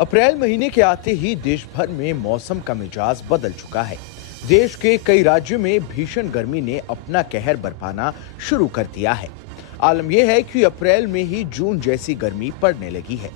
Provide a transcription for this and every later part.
अप्रैल महीने के आते ही देश भर में मौसम का मिजाज बदल चुका है। देश के कई राज्यों में भीषण गर्मी ने अपना कहर बरपाना शुरू कर दिया है। आलम यह है कि अप्रैल में ही जून जैसी गर्मी पड़ने लगी है।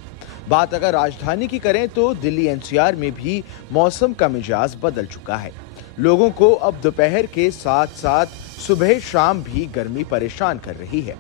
बात अगर राजधानी की करें तो दिल्ली एनसीआर में भी मौसम का मिजाज बदल चुका है। लोगों को अब दोपहर के साथ साथ सुबह शाम भी गर्मी परेशान कर रही है।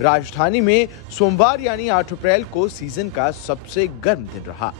राजधानी में सोमवार यानी 8 अप्रैल को सीजन का सबसे गर्म दिन रहा।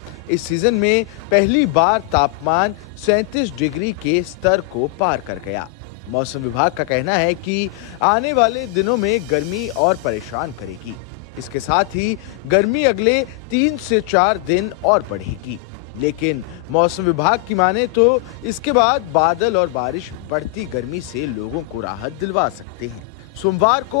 इस सीजन में पहली बार तापमान 37 डिग्री के स्तर को पार कर गया। मौसम विभाग का कहना है कि आने वाले दिनों में गर्मी और परेशान करेगी। इसके साथ ही गर्मी अगले 3 से 4 दिन और बढ़ेगी। लेकिन मौसम विभाग की माने तो इसके बाद बादल और बारिश बढ़ती गर्मी से लोगों को राहत दिलवा सकते हैं। सोमवार को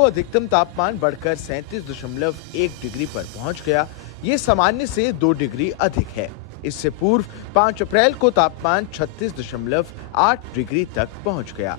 अधिकतम तापमान बढ़कर 37.1 डिग्री पर पहुंच गया। ये सामान्य से 2 डिग्री अधिक है। इससे पूर्व 5 अप्रैल को तापमान 36.8 डिग्री तक पहुंच गया।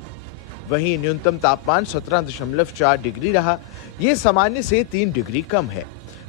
वहीं न्यूनतम तापमान 17.4 डिग्री रहा। ये सामान्य से 3 डिग्री कम है।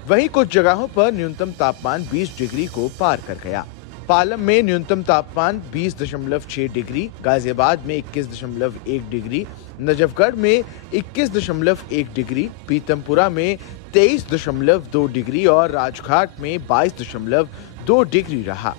वहीं कुछ जगहों पर न्यूनतम तापमान 20 डिग्री को पार कर गया। पालम में न्यूनतम तापमान 20.6 डिग्री, गाजियाबाद में 21.1 डिग्री, नजफगढ़ में 21.1 डिग्री, पीतमपुरा में 23.2 डिग्री और राजघाट में 22.2 डिग्री रहा।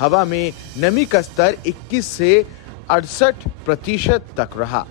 हवा में नमी का स्तर 21 से 68% तक रहा।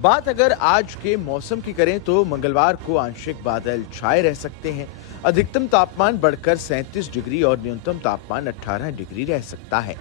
बात अगर आज के मौसम की करें तो मंगलवार को आंशिक बादल छाए रह सकते हैं। अधिकतम तापमान बढ़कर 37 डिग्री और न्यूनतम तापमान 18 डिग्री रह सकता है।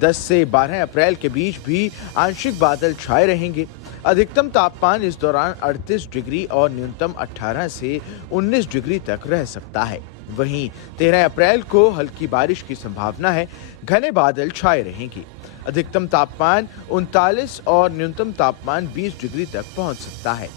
10 से 12 अप्रैल के बीच भी आंशिक बादल छाए रहेंगे। अधिकतम तापमान इस दौरान 38 डिग्री और न्यूनतम 18 से 19 डिग्री तक रह सकता है। वहीं 13 अप्रैल को हल्की बारिश की संभावना है। घने बादल छाए रहेंगे। अधिकतम तापमान 39 और न्यूनतम तापमान 20 डिग्री तक पहुंच सकता है।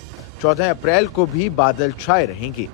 14 अप्रैल को भी बादल छाए रहेंगे।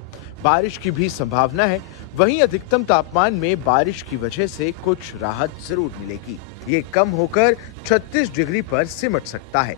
बारिश की भी संभावना है। वहीं अधिकतम तापमान में बारिश की वजह से कुछ राहत जरूर मिलेगी। ये कम होकर 36 डिग्री पर सिमट सकता है।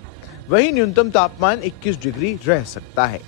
वहीं न्यूनतम तापमान 21 डिग्री रह सकता है।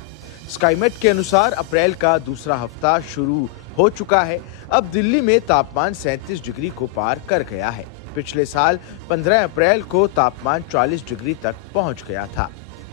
स्काईमेट के अनुसार अप्रैल का दूसरा हफ्ता शुरू हो चुका है। अब दिल्ली में तापमान 37 डिग्री को पार कर गया है। पिछले साल 15 अप्रैल को तापमान 40 डिग्री तक पहुंच गया था।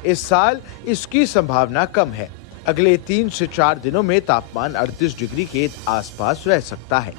इस साल इसकी संभावना कम है। अगले 3 से 4 दिनों में तापमान 38 डिग्री के आसपास रह सकता है।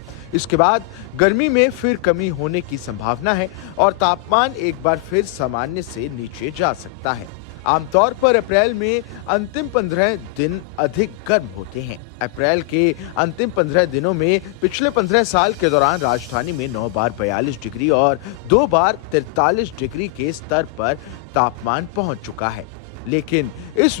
इसके बाद गर्मी में फिर कमी होने की संभावना है और तापमान एक बार फिर सामान्य से नीचे जा सकता है। आमतौर पर अप्रैल में अंतिम 15 दिन अधिक गर्म होते हैं। अप्रैल के अंतिम 15 दिनों में पिछले 15 साल के दौरान राजधानी में 9 बार 42 डिग्री और 2 बार 43 डिग्री के स्तर पर तापमान पहुंच चुका है। लेकिन इस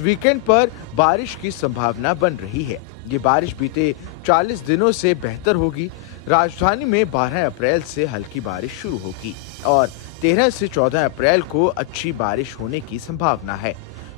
वीकेंड पर बारिश की संभावना बन रही है। ये बारिश बीते 40 दिनों से बेहतर होगी। राजधानी में 12 अप्रैल से हल्की बारिश शुरू होगी और 13 से 14 अप्रैल को अच्छी बारिश होने की संभावना है।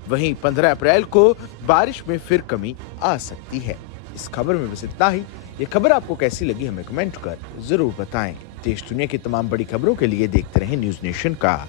वहीं 15 अप्रैल को बारिश में फिर कमी आ सकती है। इस खबर में बस इतना ही। ये खबर आपको कैसी लगी हमें कमेंट कर जरूर बताएं। देश दुनिया की तमाम बड़ी खबरों के लिए देखते रहें न्यूज़ नेशन का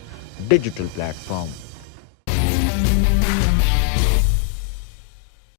डिजिटल प्लेटफॉर्म।